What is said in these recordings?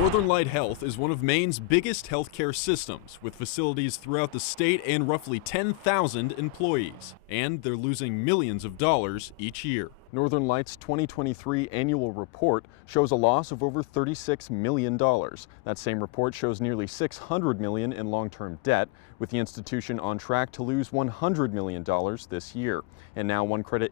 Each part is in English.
Northern Light Health is one of Maine's biggest healthcare systems, with facilities throughout the state and roughly 10,000 employees. And they're losing millions of dollars each year. Northern Light's 2023 annual report shows a loss of over $36 million. That same report shows nearly $600 million in long-term debt, with the institution on track to lose $100 million this year. And now one credit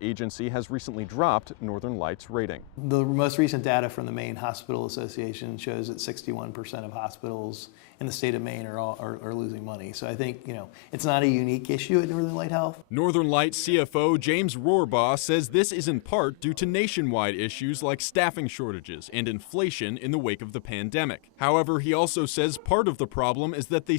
agency has recently dropped Northern Light's rating. The most recent data from the Maine Hospital Association shows that 61% of hospitals in the state of Maine are losing money. So I think, it's not a unique issue at Northern Light Health. Northern Light CFO James Rohrbaugh says this is in part due to nationwide issues like staffing shortages and inflation in the wake of the pandemic. However, he also says part of the problem is that they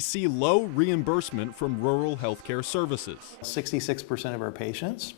see low reimbursement from rural healthcare services. 66% of our patients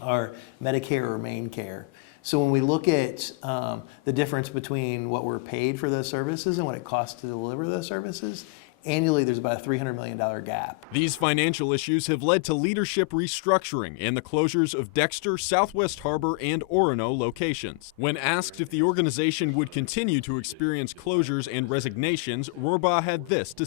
are Medicare or Maine care. So when we look at the difference between what we're paid for those services and what it costs to deliver those services, annually there's about a $300 million gap. These financial issues have led to leadership restructuring and the closures of Dexter, Southwest Harbor, and Orono locations. When asked if the organization would continue to experience closures and resignations, Rohrbaugh had this to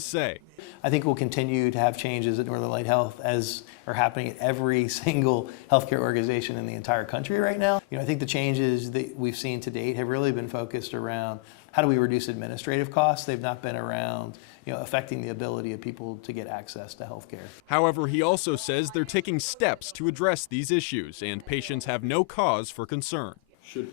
say. I think we'll continue to have changes at Northern Light Health as are happening at every single healthcare organization in the entire country right now. I think the changes that we've seen to date have really been focused around how do we reduce administrative costs. They've not been around affecting the ability of people to get access to healthcare. However, he also says they're taking steps to address these issues and patients have no cause for concern. Should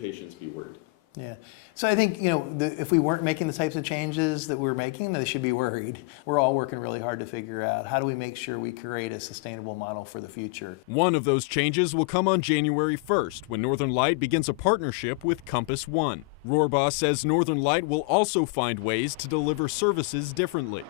patients be worried? Yeah. So I think, if we weren't making the types of changes that we're making, they should be worried. We're all working really hard to figure out how do we make sure we create a sustainable model for the future. One of those changes will come on January 1st when Northern Light begins a partnership with Compass One. Rohrbaugh says Northern Light will also find ways to deliver services differently.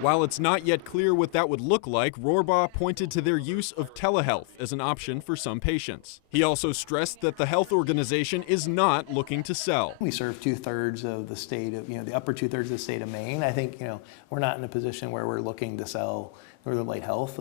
While it's not yet clear what that would look like, Rohrbaugh pointed to their use of telehealth as an option for some patients. He also stressed that the health organization is not looking to sell. We serve 2/3 of the state of, the upper 2/3 of the state of Maine. I think, we're not in a position where we're looking to sell Northern Light Health.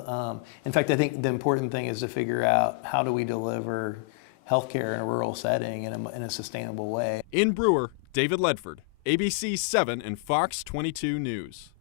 In fact, I think the important thing is to figure out how do we deliver healthcare in a rural setting in a sustainable way. In Brewer, David Ledford, ABC 7 and Fox 22 News.